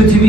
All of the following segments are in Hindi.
पृथ्वी।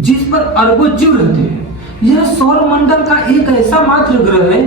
जिस पर अरबों जीव रहते हैं। यह सौर मंडल का एक ऐसा मात्र ग्रह है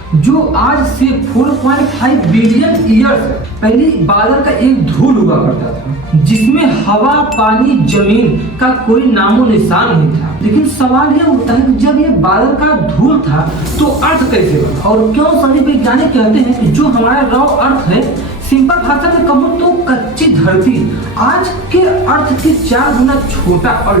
जो आज से 4.5 बिलियन ईयर्स पहले बादल का एक धूल हुआ करता था, जिसमें हवा, पानी, जमीन का कोई नामो निशान नहीं था। लेकिन सवाल यह उठता है कि जब ये बादल का धूल था तो अर्थ कैसे बना, और क्यों सभी वैज्ञानिक कहते हैं कि जो हमारा रॉ अर्थ है, सिंपल भाषा में कहूँ तो कच्ची धरती, आज के अर्थ के 4 गुना छोटा और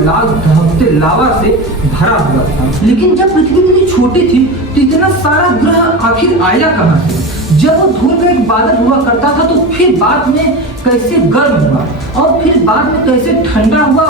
लाल धबकते लावा से भरा हुआ था। लेकिन जब पृथ्वी इतनी छोटी थी तो इतना सारा ग्रह आखिर आया कहाँ से? जब वो धूल का एक बादल हुआ करता था तो फिर बाद में कैसे गर्म हुआ और फिर बाद में कैसे ठंडा हुआ।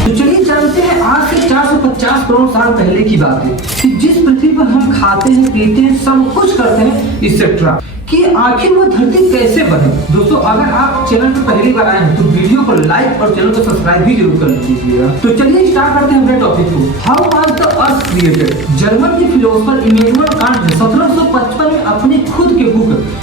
तो चलिए जानते हैं आज से 450 करोड़ साल पहले की बात है कि जिस पृथ्वी पर हम खाते हैं, पीते हैं, सब कुछ करते हैं एक्सेट्रा, कि आखिर वो धरती कैसे बने। दोस्तों, अगर आप चैनल पर पहली बार आए हैं तो वीडियो को लाइक और चैनल को सब्सक्राइब भी जरूर कर लीजिएगा। तो चलिए स्टार्ट करते हैं अपने टॉपिक को। How was the earth created? German के फिलोसोफर इमैनुअल कांट 1755 में अपनी खुद के book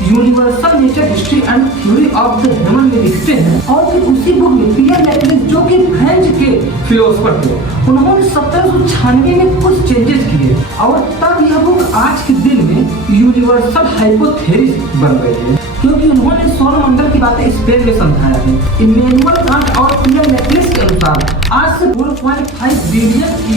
universal nature history and theory of the human में लिखते हैं, और फिर उसी बुक में पियर लैटिस जो कि फ्रेंच के फिलोसोफर थे, उन्होंने 1796 में कुछ चेंजेस किए और तब यह बुक आज के दिन में यूनिवर्सल हाइपोथेसिस बन गई है, क्योंकि उन्होंने सौर मंडल की बातें स्पेन में समझाया है। इमैनुअल कांट और पियर लैटिस के अनुसार आज से 4.5 बिलियन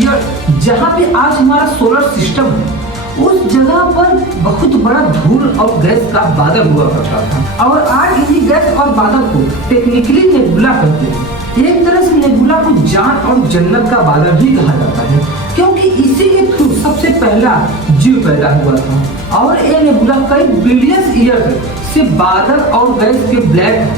ईयर जहाँ पे आज हमारा सोलर सिस्टम है, उस जगह पर बहुत बड़ा धूल और गैस का बादल हुआ करता था, और आज इन्हीं गैस और बादल को टेक्निकली नेबुला कहते हैं। एक तरह से नेबुला को जान और जन्नत का बादल भी कहा जाता है, क्योंकि इसी के थ्रू सबसे पहला जीव पैदा हुआ था, और ये नेबुला कई बिलियन ईयर से बादल और गैस के ब्लैक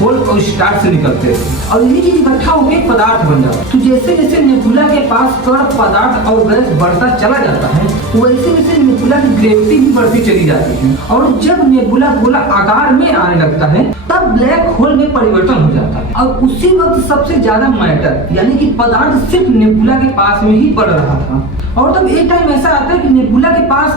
होल और स्टार से निकलते थे, और यही चीज इकट्ठा होकर पदार्थ बन जाता है। तो जैसे जैसे नेबुला के पास कण, पदार्थ और गैस बढ़ता चला जाता है, वैसे वैसे नेबुला की ग्रेविटी भी बढ़ती चली जाती है, और जब नेबुला गोला आकार में आने लगता है तब ब्लैक होल में परिवर्तन हो जाता है, और उसी वक्त सबसे ज्यादा मैटर यानी कि पदार्थ सिर्फ नेबुला के पास में ही बढ़ रहा था। और तब एक टाइम ऐसा आता है कि नेबुला के पास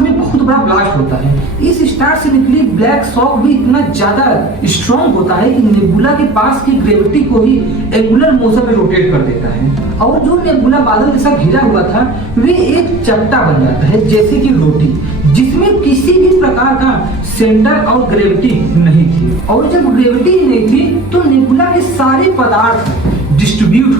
में बहुत बड़ा ब्लास्ट होता है। इस स्टार से निकली ब्लैक शॉक भी इतना ज्यादा स्ट्रॉन्ग होता है कि नेबुला के पास की ग्रेविटी को ही एंगुलर मोशन में रोटेट कर देता है, और जो नेबुला बादल जैसा घिरा हुआ था वे एक चपटा बन जाता है, जैसे कि रोटी, जिसमें किसी भी प्रकार का सेंटर और ग्रेविटी नहीं थी। और जब ग्रेविटी नहीं थी तो नेबुला के सारे पदार्थ डिस्ट्रीब्यूट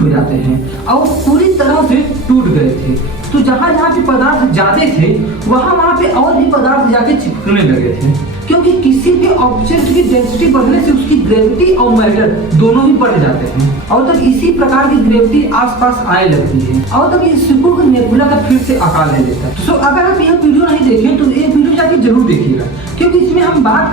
हो जाते हैं और पूरी तरह से टूट गए थे। तो जहाँ जहाँ पे पदार्थ जाते थे वहाँ पे और भी पदार्थ जाके चिपकने लगे थे, क्योंकि किसी भी ऑब्जेक्ट की डेंसिटी बढ़ने से उसकी ग्रेविटी और मैटर दोनों ही बढ़ जाते हैं, और तब इसी प्रकार की ग्रेविटी आसपास आने लगती है, और तब इस नेबुला का फिर से आकार ले लेता है। तो अगर आप यह वीडियो नहीं देखें तो ये वीडियो जाके जरूर देखिएगा, क्योंकि इसमें हम बात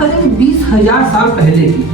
करेंगे 20,000 साल पहले की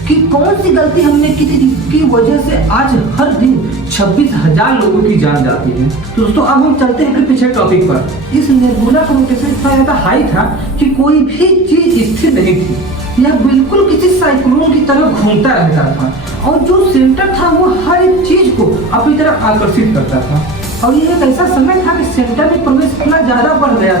कि कौन सी गलती हमने की थी जिसकी वजह से आज हर दिन 26,000 लोगों की जान जाती है। तो दोस्तों, अब हम चलते हैं फिर पीछे टॉपिक पर। इस नेबुला का रोटेशन इतना ज्यादा हाई था कि कोई भी चीज स्थिर नहीं थी, यह बिल्कुल किसी साइक्लोन की तरह घूमता रहता था, और जो सेंटर था वो हर एक चीज को अपनी तरफ आकर्षित करता था। और यह एक ऐसा समय था कि सेंटर में प्रवेश इतना ज्यादा बढ़ गया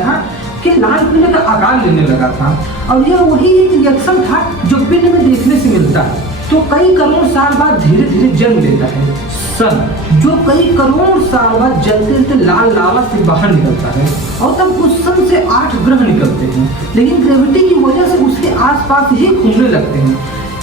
था कि लाल पीले का आकार लेने लगा था, और यह वही एक रिएक्शन था जो पिंड में देखने से मिलता है। तो कई करोड़ साल बाद धीरे धीरे जन्म लेता है सन, जो कई करोड़ साल बाद जलते जलते लाल लावा से बाहर निकलता है, और तब उस सन से 8 ग्रह निकलते हैं, लेकिन ग्रेविटी की वजह से उसके आसपास ही घूमने लगते हैं।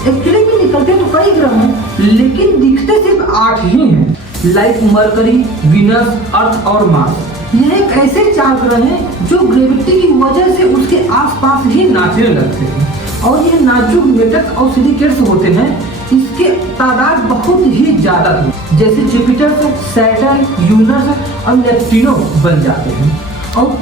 एक्चुअली भी निकलते तो कई ग्रह हैं, लेकिन दिखते सिर्फ 8 ही हैं, लाइक मरकरी, वीनस, अर्थ और मार्स। यह एक ऐसे 4 ग्रह हैं जो ग्रेविटी की वजह से उसके आसपास ही नाचने लगते हैं, और ये नाजुक मेटल्स और सिलिकेट्स होते हैं। इसके तादाद बहुत ही ज्यादा थे, जैसे जुपिटर, सैटर्न, यूरेनस और नेपट्टून बन जाते हैं, और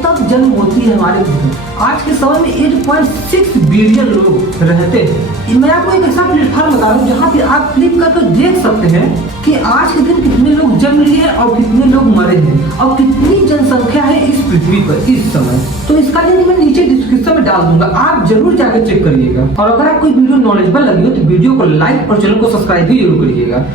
तब जन्म होती है हमारे पृथ्वी। आज के समय में 8.6 बिलियन लोग रहते हैं। मैं आपको एक ऐसा प्लेटफॉर्म बता रहा हूँ जहाँ पे आप क्लिक करके देख सकते हैं कि आज के दिन कितने लोग जन्म लिए हैं और कितने लोग मरे हैं, और कितनी जनसंख्या है इस पृथ्वी पर इस समय। तो इसका लिंक मैं नीचे डिस्क्रिप्शन में डाल दूंगा, आप जरूर जाकर चेक करिएगा। और अगर आपको वीडियो नॉलेजेबल लगी हो तो वीडियो को लाइक और चैनल को सब्सक्राइब भी जरूर करिएगा।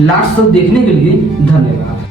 लास्ट तक देखने के लिए धन्यवाद।